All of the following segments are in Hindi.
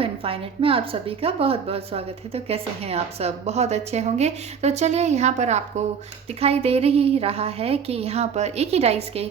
लव इनफाइनाइट में आप सभी का बहुत बहुत स्वागत है। तो कैसे हैं आप सब? बहुत अच्छे होंगे। तो चलिए, यहाँ पर आपको दिखाई दे ही रहा है कि यहाँ पर एक ही डाइस के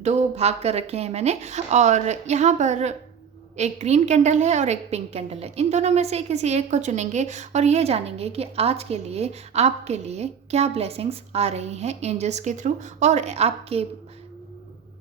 दो भाग कर रखे हैं मैंने, और यहाँ पर एक ग्रीन कैंडल है और एक पिंक कैंडल है। इन दोनों में से किसी एक को चुनेंगे और ये जानेंगे कि आज के लिए आपके लिए क्या ब्लेसिंग्स आ रही हैं एंजल्स के थ्रू और आपके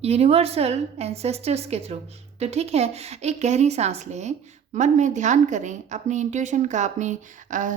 यूनिवर्सल एंसेस्टर्स के थ्रू। तो ठीक है, एक गहरी सांस लें, मन में ध्यान करें अपनी इंट्यूशन का, अपनी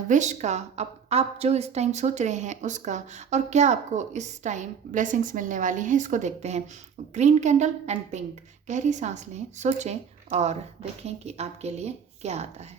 विश का, आप जो इस टाइम सोच रहे हैं उसका, और क्या आपको इस टाइम ब्लेसिंग्स मिलने वाली हैं इसको देखते हैं। Green candle and pink. गहरी सांस लें, सोचें और देखें कि आपके लिए क्या आता है।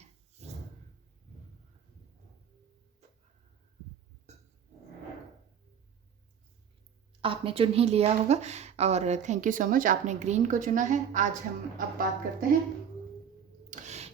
आपने चुन ही लिया होगा और थैंक यू सो मच, आपने ग्रीन को चुना है। आज हम अब बात करते हैं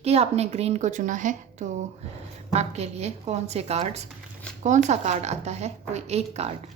कि आपने ग्रीन को चुना है तो आपके लिए कौन सा कार्ड आता है। कोई एक card,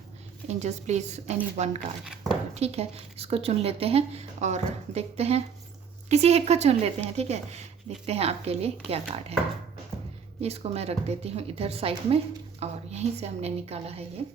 angels please any one card. ठीक है, इसको चुन लेते हैं और देखते हैं, किसी एक को चुन लेते हैं। ठीक है, देखते हैं आपके लिए क्या कार्ड है। इसको मैं रख देती हूँ इधर साइड में, और यहीं से हमने निकाला है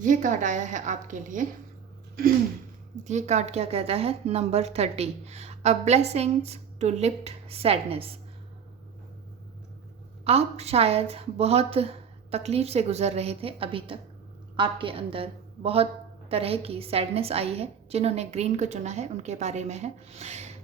ये कार्ड आया है आपके लिए। ये कार्ड क्या कहता है? Number 30, a blessings to lift sadness. आप शायद बहुत तकलीफ से गुजर रहे थे अभी तक, आपके अंदर बहुत तरह की सैडनेस आई है। जिन्होंने ग्रीन को चुना है उनके बारे में है।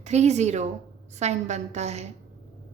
30 साइन बनता है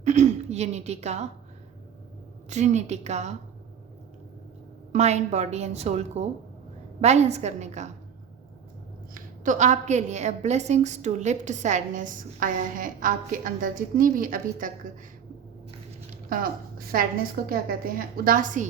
यूनिटी का, ट्रिनिटी का, माइंड, बॉडी एंड सोल को बैलेंस करने का। तो आपके लिए अ ब्लेसिंग्स टू लिफ्ट सैडनेस आया है। आपके अंदर जितनी भी अभी तक सैडनेस को क्या कहते हैं, उदासी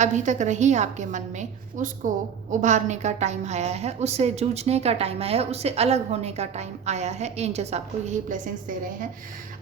अभी तक रही आपके मन में, उसको उभारने का टाइम आया है, उससे जूझने का टाइम आया है, उससे अलग होने का टाइम आया है। एंजल्स आपको यही ब्लेसिंग्स दे रहे हैं।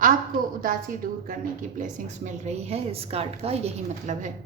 आपको उदासी दूर करने की ब्लेसिंग्स मिल रही है। इस कार्ड का यही मतलब है।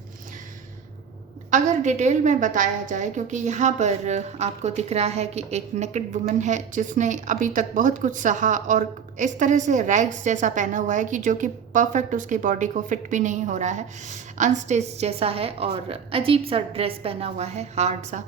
अगर डिटेल में बताया जाए, क्योंकि यहाँ पर आपको दिख रहा है कि एक नेकेड वुमन है जिसने अभी तक बहुत कुछ सहा और इस तरह से रैग्स जैसा पहना हुआ है कि जो कि परफेक्ट उसकी बॉडी को फिट भी नहीं हो रहा है, अनस्टिच जैसा है और अजीब सा ड्रेस पहना हुआ है, हार्ड सा,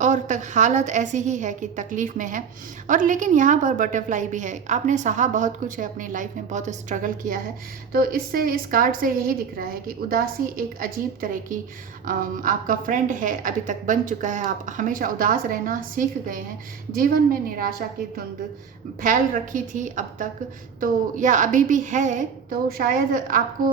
और तक हालत ऐसी ही है कि तकलीफ़ में है। और लेकिन यहाँ पर बटरफ्लाई भी है। आपने सहा बहुत कुछ है अपनी लाइफ में, बहुत स्ट्रगल किया है। तो इससे, इस कार्ड से यही दिख रहा है कि उदासी एक अजीब तरह की आपका फ्रेंड है, अभी तक बन चुका है। आप हमेशा उदास रहना सीख गए हैं। जीवन में निराशा की धुंध फैल रखी थी अब तक, तो या अभी भी है, तो शायद आपको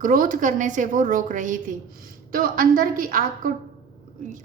ग्रोथ करने से वो रोक रही थी। तो अंदर की आग को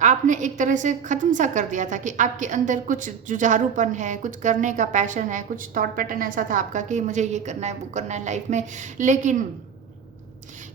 आपने एक तरह से ख़त्म सा कर दिया था कि आपके अंदर कुछ जुझारूपन है, कुछ करने का पैशन है, कुछ थॉट पैटर्न ऐसा था आपका कि मुझे ये करना है, वो करना है लाइफ में। लेकिन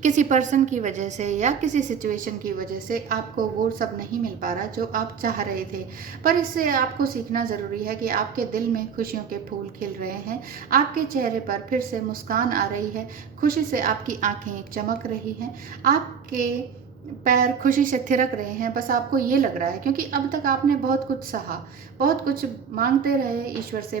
किसी पर्सन की वजह से या किसी सिचुएशन की वजह से आपको वो सब नहीं मिल पा रहा जो आप चाह रहे थे। पर इससे आपको सीखना ज़रूरी है कि आपके दिल में खुशियों के फूल खिल रहे हैं, आपके चेहरे पर फिर से मुस्कान आ रही है, खुशी से आपकी आंखें चमक रही हैं, आपके पैर खुशी से थिरक रहे हैं। बस आपको ये लग रहा है, क्योंकि अब तक आपने बहुत कुछ सहा, बहुत कुछ मांगते रहे, ईश्वर से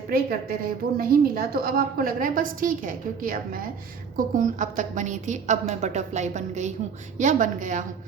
प्रे करते रहे, वो नहीं मिला। तो अब आपको लग रहा है बस ठीक है, क्योंकि अब मैं कोकून अब तक बनी थी, अब मैं बटरफ्लाई बन गई हूँ या बन गया हूँ।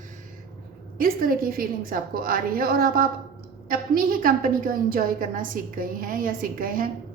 इस तरह की फीलिंग्स आपको आ रही है और अब आप अपनी ही कंपनी को एंजॉय करना सीख गई हैं या सीख गए हैं।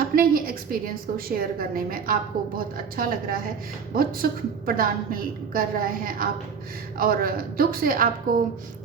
अपने ही एक्सपीरियंस को शेयर करने में आपको बहुत अच्छा लग रहा है, बहुत सुख प्रदान कर रहे हैं आप। और दुख से आपको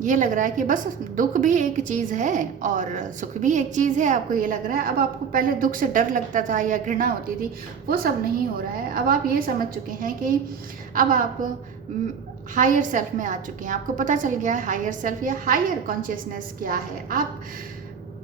ये लग रहा है कि बस दुख भी एक चीज़ है और सुख भी एक चीज़ है, आपको ये लग रहा है। अब आपको पहले दुख से डर लगता था या घृणा होती थी, वो सब नहीं हो रहा है। अब आप ये समझ चुके हैं कि अब आप हायर सेल्फ में आ चुके हैं। आपको पता चल गया है हायर सेल्फ या हायर कॉन्शियसनेस क्या है। आप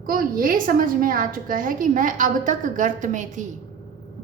को ये समझ में आ चुका है कि मैं अब तक गर्त में थी,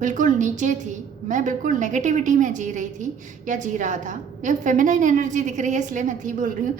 बिल्कुल नीचे थी, मैं बिल्कुल नेगेटिविटी में जी रही थी या जी रहा था। ये फेमिनाइन एनर्जी दिख रही है इसलिए मैं थी बोल रही हूँ।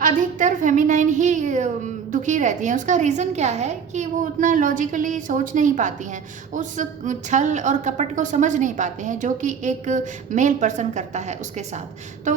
अधिकतर फेमिनाइन ही दुखी रहती हैं। उसका रीज़न क्या है कि वो उतना लॉजिकली सोच नहीं पाती हैं, उस छल और कपट को समझ नहीं पाते हैं जो कि एक मेल पर्सन करता है उसके साथ। तो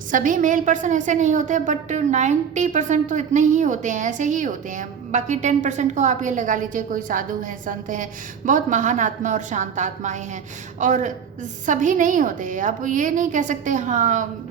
सभी मेल पर्सन ऐसे नहीं होते, बट 90% तो इतने ही होते हैं, ऐसे ही होते हैं। बाकी 10% को आप ये लगा लीजिए कोई साधु हैं, संत हैं, बहुत महान आत्मा और शांत आत्माएं हैं, और सभी नहीं होते। आप ये नहीं कह सकते हाँ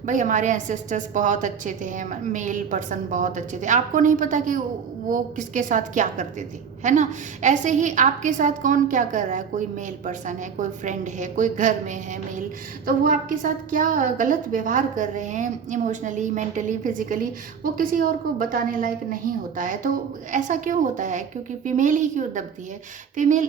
भाई हमारे एंसेस्टर्स बहुत अच्छे थे, मेल पर्सन बहुत अच्छे थे, आपको नहीं पता कि वो किसके साथ क्या करते थे, है ना। ऐसे ही आपके साथ कौन क्या कर रहा है, कोई मेल पर्सन है, कोई फ्रेंड है, कोई घर में है मेल, तो वो आपके साथ क्या गलत व्यवहार कर रहे हैं इमोशनली, मेंटली, फिजिकली, वो किसी और को बताने लायक नहीं होता है। तो ऐसा क्यों होता है, क्योंकि फीमेल ही क्यों दबती है। फीमेल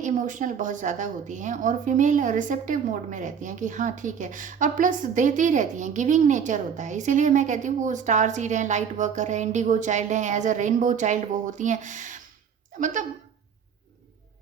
इमोशनल बहुत ज़्यादा होती हैं और फीमेल रिसेप्टिव मोड में रहती हैं कि हाँ ठीक है, और प्लस देती रहती हैं, गिविंग नेचर होता है। इसीलिए मैं कहती हूँ वो स्टार सीड हैं, लाइट वर्कर हैं, इंडिगो चाइल्ड हैं, एज अ रेनबो चाइल्ड वो होती हैं। मतलब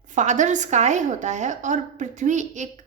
फादर स्काई होता है और पृथ्वी एक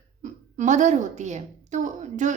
मदर होती है। तो जो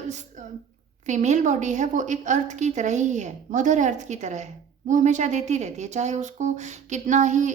फीमेल बॉडी है वो एक अर्थ की तरह ही है, मदर अर्थ की तरह है, वो हमेशा देती रहती है, चाहे उसको कितना ही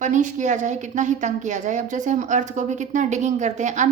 पनिश किया जाए, कितना ही तंग किया जाए। अब जैसे हम अर्थ को भी कितना डिगिंग करते हैं,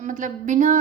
मतलब बिना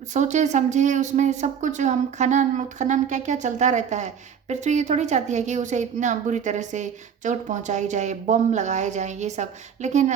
सोचे समझे उसमें सब कुछ हम खनन उत्खनन क्या क्या चलता रहता है। पृथ्वी ये थोड़ी चाहती है कि उसे इतना बुरी तरह से चोट पहुंचाई जाए, बम लगाए जाए, ये सब। लेकिन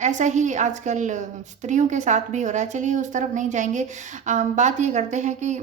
ऐसा ही आजकल स्त्रियों के साथ भी हो रहा है। चलिए उस तरफ नहीं जाएंगे। बात ये करते हैं कि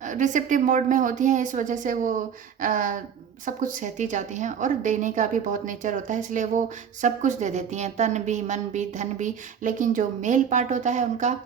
रिसेप्टिव मोड में होती हैं, इस वजह से वो सब कुछ सहती जाती हैं, और देने का भी बहुत नेचर होता है, इसलिए वो सब कुछ दे देती हैं, तन भी, मन भी, धन भी। लेकिन जो मेल पार्ट होता है, उनका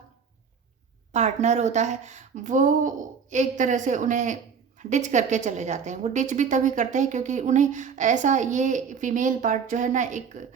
पार्टनर होता है, वो एक तरह से उन्हें डिच करके चले जाते हैं। वो डिच भी तभी करते हैं क्योंकि उन्हें ऐसा, ये फीमेल पार्ट जो है ना, एक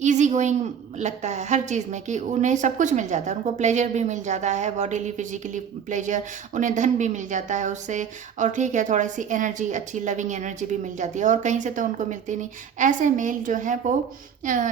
इजी गोइंग लगता है हर चीज़ में, कि उन्हें सब कुछ मिल जाता है, उनको प्लेजर भी मिल जाता है, बॉडीली फिजिकली प्लेजर, उन्हें धन भी मिल जाता है उससे, और ठीक है थोड़ी सी एनर्जी, अच्छी लविंग एनर्जी भी मिल जाती है, और कहीं से तो उनको मिलती नहीं। ऐसे मेल जो हैं वो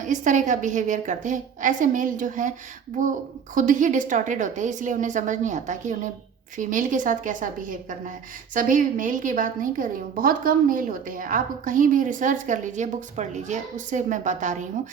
इस तरह का बिहेवियर करते हैं। ऐसे मेल जो हैं वो खुद ही डिस्टॉर्टेड होते हैं, इसलिए उन्हें समझ नहीं आता कि उन्हें फीमेल के साथ कैसा बिहेव करना है। सभी मेल की बात नहीं कर रही हूँ, बहुत कम मेल होते हैं, आप कहीं भी रिसर्च कर लीजिए, बुक्स पढ़ लीजिए, उससे मैं बता रही हूँ।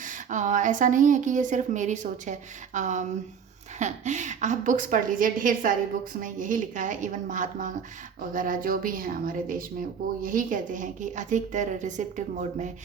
ऐसा नहीं है कि ये सिर्फ मेरी सोच है। आप बुक्स पढ़ लीजिए, ढेर सारी बुक्स में यही लिखा है। इवन महात्मा वगैरह जो भी हैं हमारे देश में, वो यही कहते हैं कि अधिकतर रिसेप्टिव मोड में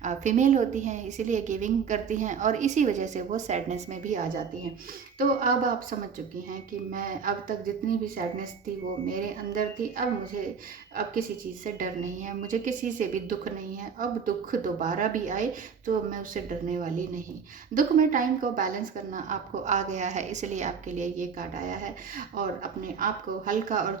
फीमेल होती हैं, इसीलिए गिविंग करती हैं, और इसी वजह से वो सैडनेस में भी आ जाती हैं। तो अब आप समझ चुकी हैं कि मैं अब तक जितनी भी सैडनेस थी वो मेरे अंदर थी। अब मुझे अब किसी चीज़ से डर नहीं है, मुझे किसी से भी दुख नहीं है। अब दुख दोबारा भी आए तो मैं उससे डरने वाली नहीं। दुख में टाइम को बैलेंस करना आपको आ गया है, इसलिए आपके लिए ये कार्ड आया है। और अपने आप को हल्का और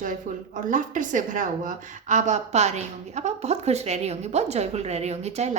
जॉयफुल और लाफ्टर से भरा हुआ अब आप पा रही होंगी। अब आप बहुत खुश रह रही होंगी, बहुत जॉयफुल रह रही होंगी, चाहे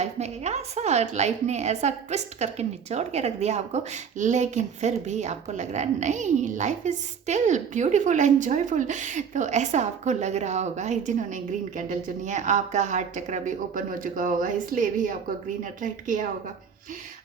लाइफ ने ऐसा ट्विस्ट करके निचोड़ के रख दिया आपको, लेकिन फिर भी आपको लग रहा है नहीं, life is still beautiful and joyful. तो ऐसा आपको लग रहा होगा। जिन्होंने ग्रीन कैंडल चुनी है, आपका हार्ट चक्र भी ओपन हो चुका होगा, इसलिए भी आपको ग्रीन अट्रैक्ट किया होगा।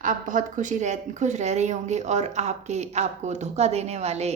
आप बहुत खुश रह रही होंगी, और आपको धोखा देने वाले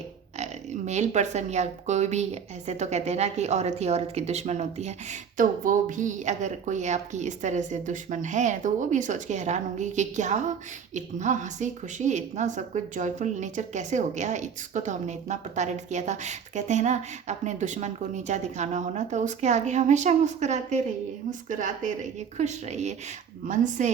मेल पर्सन या कोई भी, ऐसे तो कहते हैं ना कि औरत ही औरत की दुश्मन होती है, तो वो भी अगर कोई आपकी इस तरह से दुश्मन है तो वो भी सोच के हैरान होंगी कि क्या इतना हंसी खुशी, इतना सब कुछ जॉयफुल नेचर कैसे हो गया, इसको तो हमने इतना प्रताड़ित किया था। तो कहते हैं ना, अपने दुश्मन को नीचा दिखाना हो ना, तो उसके आगे हमेशा मुस्कुराते रहिए, मुस्कुराते रहिए, खुश रहिए मन से,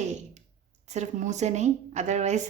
सिर्फ मुंह से नहीं, अदरवाइज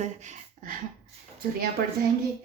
चुरियाँ पड़ जाएंगी।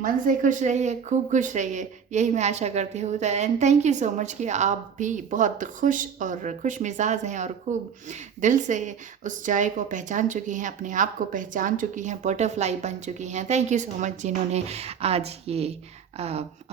मन से खुश रहिए, खूब खुश रहिए, यही मैं आशा करती हूँ। And thank you so much कि आप भी बहुत खुश और खुश मिजाज हैं, और खूब दिल से उस जॉय को पहचान चुकी हैं, अपने आप को पहचान चुकी हैं, बटरफ्लाई बन चुकी हैं। थैंक यू सो मच जिन्होंने आज ये a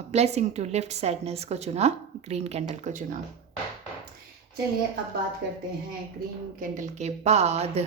blessing to lift sadness को चुना, ग्रीन कैंडल को चुना। चलिए अब बात करते हैं ग्रीन कैंडल के बाद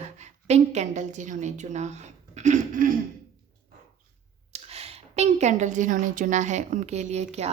पिंक कैंडल जिन्होंने चुना। पिंक कैंडल जिन्होंने चुना है उनके लिए क्या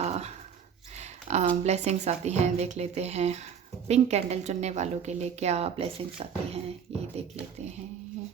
ब्लेसिंग्स आती हैं, देख लेते हैं। पिंक कैंडल चुनने वालों के लिए क्या ब्लेसिंग्स आती हैं, ये देख लेते हैं।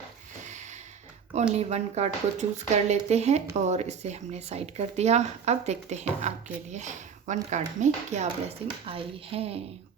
ओनली वन कार्ड को चूज़ कर लेते हैं और इसे हमने साइड कर दिया। अब देखते हैं आपके लिए वन कार्ड में क्या ब्लेसिंग आई है।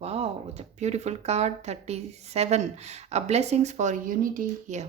Wow, the beautiful card 37, a blessings for unity here,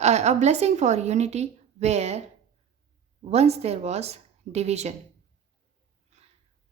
a blessing for unity where once there was division.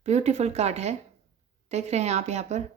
Beautiful card है, देख रहे हैं आप यहाँ पर।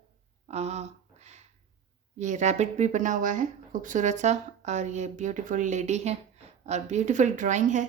ये रैबिट भी बना हुआ है खूबसूरत सा, और ये ब्यूटीफुल लेडी है और ब्यूटीफुल ड्राइंग है।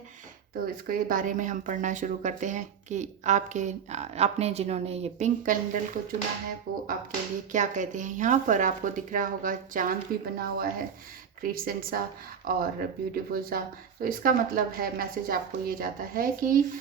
तो इसको ये बारे में हम पढ़ना शुरू करते हैं कि आपने जिन्होंने ये पिंक कैंडल को चुना है वो आपके लिए क्या कहते हैं। यहाँ पर आपको दिख रहा होगा चांद भी बना हुआ है, क्रिसेंट सा और ब्यूटीफुल सा। तो इसका मतलब है, मैसेज आपको ये जाता है कि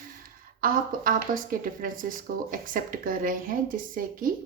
आप आपस के डिफरेंसेस को एक्सेप्ट कर रहे हैं, जिससे कि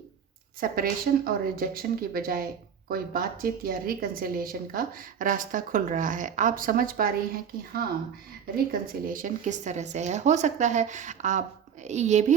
सेपरेशन और रिजेक्शन की बजाय कोई बातचीत या रिकन्सिलिएशन का रास्ता खुल रहा है। आप समझ पा रही हैं कि हाँ, रिकन्सिलिएशन किस तरह से है। हो सकता है आप ये भी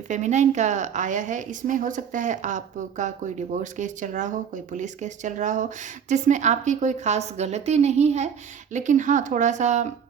फेमिनाइन का आया है, इसमें हो सकता है आपका कोई डिवोर्स केस चल रहा हो, कोई पुलिस केस चल रहा हो, जिसमें आपकी कोई ख़ास गलती नहीं है, लेकिन हाँ, थोड़ा सा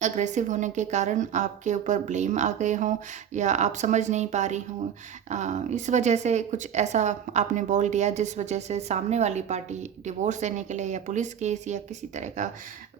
अग्रेसिव होने के कारण आपके ऊपर ब्लेम आ गए हों, या आप समझ नहीं पा रही हों, इस वजह से कुछ ऐसा आपने बोल दिया जिस वजह से सामने वाली पार्टी डिवोर्स देने के लिए, या पुलिस केस या किसी तरह का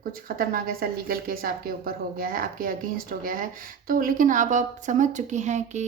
कुछ ख़तरनाक ऐसा लीगल केस आपके ऊपर हो गया है, आपके अगेंस्ट हो गया है। तो लेकिन अब आप समझ चुकी हैं कि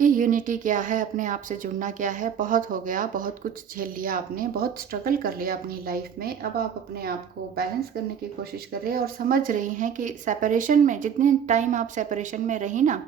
यूनिटी क्या है, अपने आप से जुड़ना क्या है। बहुत हो गया, बहुत कुछ झेल लिया आपने, बहुत स्ट्रगल कर लिया अपनी लाइफ में। अब आप अपने आप को बैलेंस करने की कोशिश कर रहे हैं और समझ रही हैं कि सेपरेशन में, जितने टाइम आप सेपरेशन में रही ना,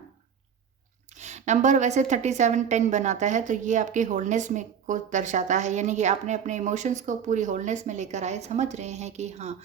नंबर वैसे 3710 बनाता है, तो ये आपकी होलनेस में को दर्शाता है, यानी कि आपने अपने इमोशंस को पूरी होलनेस में लेकर आए। समझ रहे हैं कि हाँ,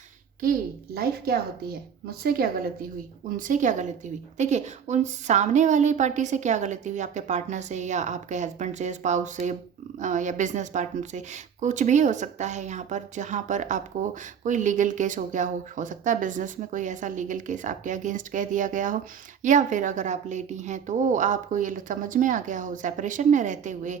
कि लाइफ क्या होती है, मुझसे क्या गलती हुई, उनसे क्या गलती हुई। देखिए, उन सामने वाली पार्टी से क्या गलती हुई, आपके पार्टनर से या आपके हस्बैंड से, स्पाउस से, या बिजनेस पार्टनर से, कुछ भी हो सकता है यहाँ पर, जहाँ पर आपको कोई लीगल केस हो गया हो सकता है बिजनेस में कोई ऐसा लीगल केस आपके अगेंस्ट कह दिया गया हो, या फिर अगर आप लेडी हैं तो आपको ये समझ में आ गया हो सेपरेशन में रहते हुए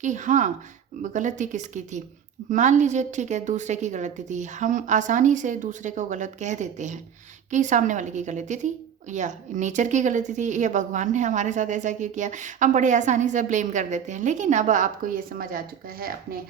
कि हाँ, गलती किसकी थी। मान लीजिए ठीक है, दूसरे की गलती थी, हम आसानी से दूसरे को गलत कह देते हैं कि सामने वाले की गलती थी, या नेचर की गलती थी, या भगवान ने हमारे साथ ऐसा क्यों किया, हम बड़े आसानी से ब्लेम कर देते हैं। लेकिन अब आपको ये समझ आ चुका है, अपने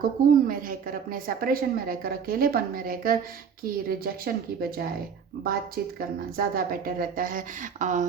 कोकून में रहकर, अपने सेपरेशन में रहकर, अकेलेपन में रहकर, कि रिजेक्शन की बजाय बातचीत करना ज़्यादा बेटर रहता है।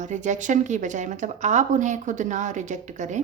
रिजेक्शन की बजाय मतलब आप उन्हें खुद ना रिजेक्ट करें,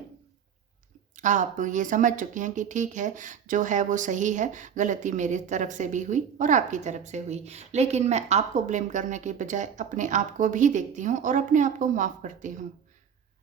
आप ये समझ चुके हैं कि ठीक है, जो है वो सही है, गलती मेरी तरफ से भी हुई और आपकी तरफ से हुई, लेकिन मैं आपको ब्लेम करने के बजाय अपने आप को भी देखती हूँ और अपने आप को माफ़ करती हूँ।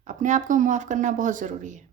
अपने आप को माफ़ करना बहुत ज़रूरी है,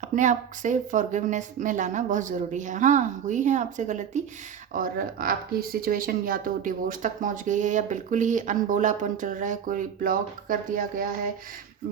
अपने आप से फॉरगिवनेस में लाना बहुत ज़रूरी है। हाँ, हुई है आपसे गलती, और आपकी सिचुएशन या तो डिवोर्स तक पहुंच गई है, या बिल्कुल ही अनबोलापन चल रहा है, कोई ब्लॉक कर दिया गया है,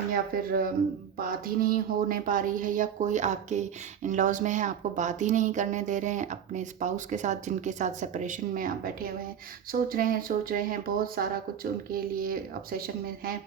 या फिर बात ही नहीं होने पा रही है, या कोई आपके इन लॉज में है, आपको बात ही नहीं करने दे रहे हैं अपने स्पाउस के साथ, जिनके साथ सेपरेशन में आप बैठे हुए हैं, सोच रहे हैं बहुत सारा कुछ, उनके लिए ऑब्सेशन में हैं,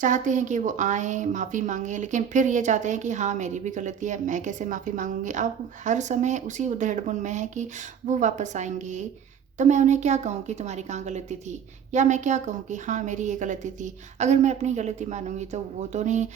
चाहते हैं कि वो आएँ, माफ़ी माँगें, लेकिन फिर ये चाहते हैं कि हाँ, मेरी भी गलती है, मैं कैसे माफ़ी माँगूँगी। आप हर समय उसी उधेड़-बुन में हैं कि वो वापस आएँगे, तो मैं उन्हें क्या कहूँ कि तुम्हारी कहाँ गलती थी? या मैं क्या कहूँ कि हाँ, मेरी ये गलती थी? अगर मैं अपनी गलती मानूँगी तो वो तो नहीं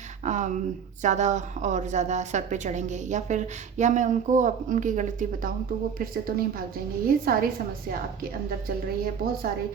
ज़्यादा और ज़्यादा सर पे चढ़ेंगे, या फिर या मैं उनको उनकी गलती बताऊँ तो वो फिर से तो नहीं भाग जाएँगे। ये सारी समस्या आपके अंदर चल रही है, बहुत सारे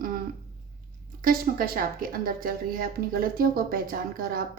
उम कश्मकश आपके अंदर चल रही है। अपनी गलतियों को पहचान कर आप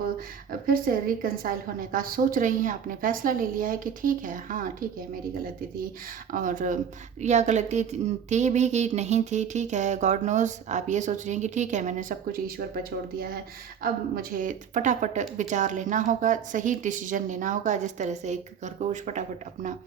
फिर से रिकंसाइल होने का सोच रही हैं, आपने फैसला ले लिया है कि ठीक है, हाँ ठीक है, मेरी गलती थी, और या गलती थी भी कि नहीं थी, ठीक है, गॉड नोज़। आप ये सोच रही हैं कि ठीक है, मैंने सब कुछ ईश्वर पर छोड़ दिया है, अब मुझे फटाफट विचार लेना होगा, सही डिसीजन लेना होगा, जिस तरह से एक खरगोश फटाफट अपना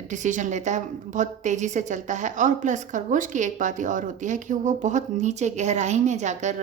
डिसीजन लेता है, बहुत तेज़ी से चलता है। और प्लस खरगोश की एक बात ही और होती है कि वो बहुत नीचे गहराई में जाकर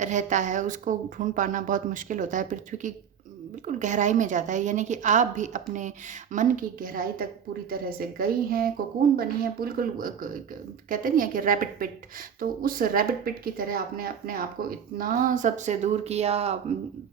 रहता है, उसको ढूंढ पाना बहुत मुश्किल होता है, पृथ्वी की बिल्कुल गहराई में जाता है। यानी कि आप भी अपने मन की गहराई तक पूरी तरह से गई हैं, कोकून बनी है, बिल्कुल कहते नहीं है कि रैबिट पिट, तो उस रैबिट पिट की तरह आपने अपने आप को इतना सबसे दूर किया,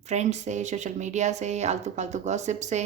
फ्रेंड्स से, सोशल मीडिया से, आलतू फालतू गॉसिप से।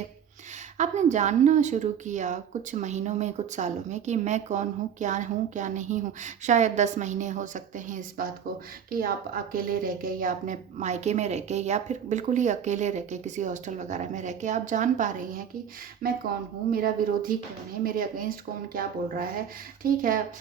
आपने जानना शुरू किया कुछ महीनों में, कुछ सालों में, कि मैं कौन हूँ, क्या नहीं हूँ। शायद 10 महीने हो सकते हैं इस बात को, कि आप अकेले रह के, या अपने मायके में रह के, या फिर बिल्कुल ही अकेले रह के किसी हॉस्टल वगैरह में रह के आप जान पा रही हैं कि मैं कौन हूँ, मेरा विरोधी कौन है, मेरे अगेंस्ट कौन क्या बोल रहा है। ठीक है,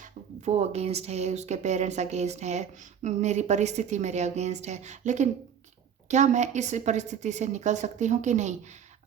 वो अगेंस्ट है, उसके पेरेंट्स अगेंस्ट है, मेरी परिस्थिति मेरे अगेंस्ट है, लेकिन क्या मैं इस परिस्थिति से निकल सकती हूँ कि नहीं।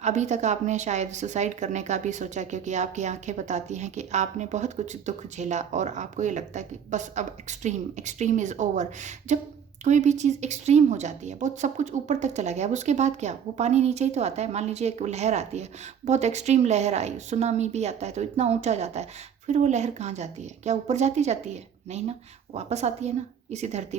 अभी तक आपने शायद सुसाइड करने का भी सोचा, क्योंकि आपकी आंखें बताती हैं कि आपने बहुत कुछ दुख झेला और आपको ये लगता है कि बस अब एक्सट्रीम इज़ ओवर। जब कोई भी चीज़ एक्सट्रीम हो जाती है, बहुत सब कुछ ऊपर तक चला गया, अब उसके बाद क्या, वो पानी नीचे ही तो आता है। मान लीजिए एक लहर आती है, बहुत एक्सट्रीम लहर आई, सुनामी भी आता है तो इतना ऊंचा जाता है, फिर वो लहर कहाँ जाती है? क्या ऊपर जाती है? नहीं ना, वापस आती है ना इसी धरती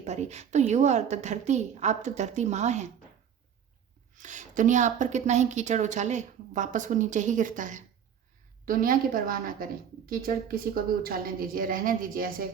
पर ही। तो यू आर द धरती, आप तो धरती माँ हैं। दुनिया आप पर कितना ही कीचड़ उछाले, वापस वो नीचे ही गिरता है। दुनिया की परवाह ना करें, कीचड़ किसी को भी उछालने दीजिए, रहने दीजिए ऐसे।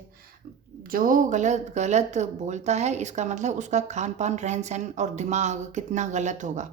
जो गलत गलत बोलता है, इसका मतलब उसका खान पान, रहन सहन और दिमाग कितना गलत होगा।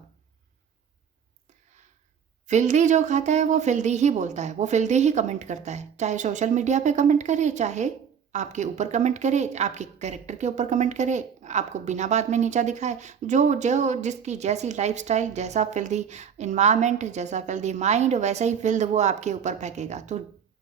फिल्दी जो खाता है वो फिल्दी ही बोलता है, वो फिल्दी ही कमेंट करता है, चाहे सोशल मीडिया पे कमेंट करे, चाहे आपके ऊपर कमेंट करे, आपके कैरेक्टर के ऊपर कमेंट करे, आपको बिना बात में नीचा दिखाए। जो जो जिसकी जैसी लाइफस्टाइल, जैसा फिल्दी इन्वायरमेंट, जैसा फिल्दी माइंड, वैसा ही फिल्द वो आपके ऊपर फेंकेगा। तो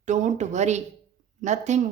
डोंट वरी, नथिंग,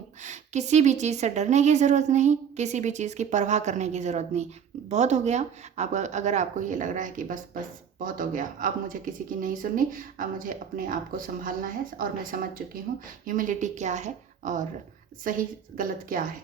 किसी भी चीज़ से डरने की ज़रूरत नहीं, किसी भी चीज़ की परवाह करने की ज़रूरत नहीं। बहुत हो गया। अब अगर आपको ये लग रहा है कि बस बस बहुत हो गया, अब मुझे किसी की नहीं सुननी, अब मुझे अपने आप को संभालना है और मैं समझ चुकी हूँ ह्यूमिलिटी क्या है और सही गलत क्या है।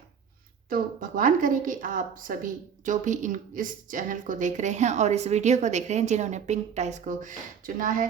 तो भगवान करे कि आप सभी जो भी इस चैनल को देख रहे हैं और इस वीडियो को देख रहे हैं, जिन्होंने पिंक टाइस को चुना है,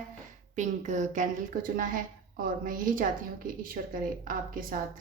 पिंक कैंडल को चुना है, और मैं यही चाहती हूँ कि ईश्वर करे आपके साथ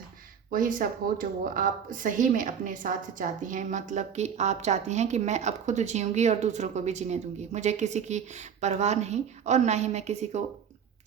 वही सब हो जो वो आप सही में अपने साथ चाहती हैं। मतलब कि आप चाहती हैं कि मैं अब खुद जीऊँगी और दूसरों को भी जीने दूँगी, मुझे किसी की परवाह नहीं, और ना ही मैं किसी को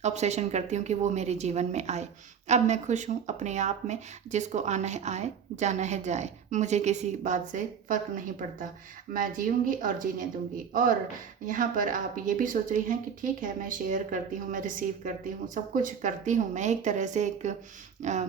ऑब्सेशन करती हूँ कि वो मेरे जीवन में आए। अब मैं खुश हूँ अपने आप में, जिसको आना है आए, जाना है जाए, मुझे किसी बात से फ़र्क नहीं पड़ता। मैं जीऊँगी और जीने दूँगी। और यहाँ पर आप ये भी सोच रही हैं कि ठीक है, मैं शेयर करती हूँ, मैं रिसीव करती हूँ, सब कुछ करती हूँ, मैं एक तरह से एक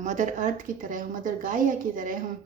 मदर अर्थ की तरह हूँ, मदर गाया की तरह हूँ।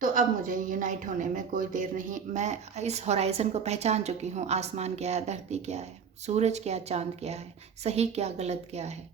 तो अब मुझे यूनाइट होने में कोई देर नहीं। मैं इस हॉराइज़न को पहचान चुकी हूँ, आसमान क्या है, धरती क्या है, सूरज क्या, चाँद क्या है, सही क्या, गलत क्या है,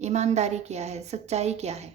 ईमानदारी क्या है, सच्चाई क्या है।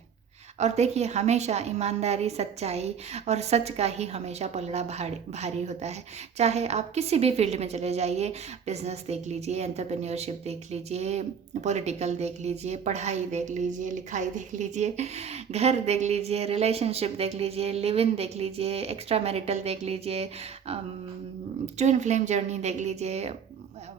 और देखिए, हमेशा ईमानदारी, सच्चाई और सच का ही हमेशा पलड़ा भारी भारी होता है। चाहे आप किसी भी फील्ड में चले जाइए, बिजनेस देख लीजिए, एंटरप्रेन्योरशिप देख लीजिए, पॉलिटिकल देख लीजिए, पढ़ाई देख लीजिए, लिखाई देख लीजिए, घर देख लीजिए, रिलेशनशिप देख लीजिए, लिव इन देख लीजिए, एक्स्ट्रा मैरिटल देख लीजिए, ट्विन फ्लेम जर्नी देख लीजिए,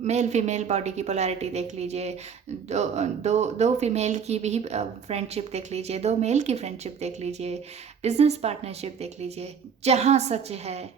मेल फीमेल बॉडी की पोलैरिटी देख लीजिए, दो दो दो फीमेल की भी फ्रेंडशिप देख लीजिए, दो मेल की फ्रेंडशिप देख लीजिए, बिजनेस पार्टनरशिप देख लीजिए। जहाँ सच है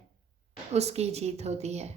उसकी जीत होती है,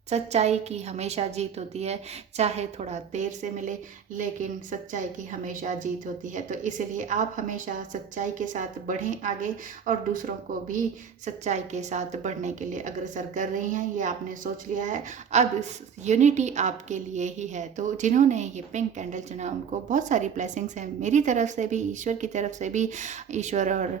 सच्चाई की हमेशा जीत होती है, चाहे थोड़ा देर से मिले, लेकिन सच्चाई की हमेशा जीत होती है। तो इसलिए आप हमेशा सच्चाई के साथ बढ़ें आगे, और दूसरों को भी सच्चाई के साथ बढ़ने के लिए अग्रसर कर रही हैं, ये आपने सोच लिया है। अब इस यूनिटी आपके लिए ही है। तो जिन्होंने ये पिंक कैंडल चुना, उनको बहुत सारी ब्लेसिंग्स हैं मेरी तरफ से भी, ईश्वर की तरफ से भी। ईश्वर और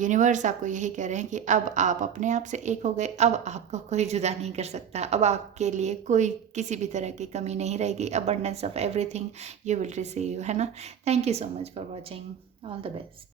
यूनिवर्स आपको यही कह रहे हैं कि अब आप अपने आप से एक हो गए, अब आपको कोई जुदा नहीं कर सकता, अब आपके लिए कोई किसी भी तरह की कमी नहीं रहेगी। Abundance of everything you will receive, है ना। Thank you so much for watching, all the best.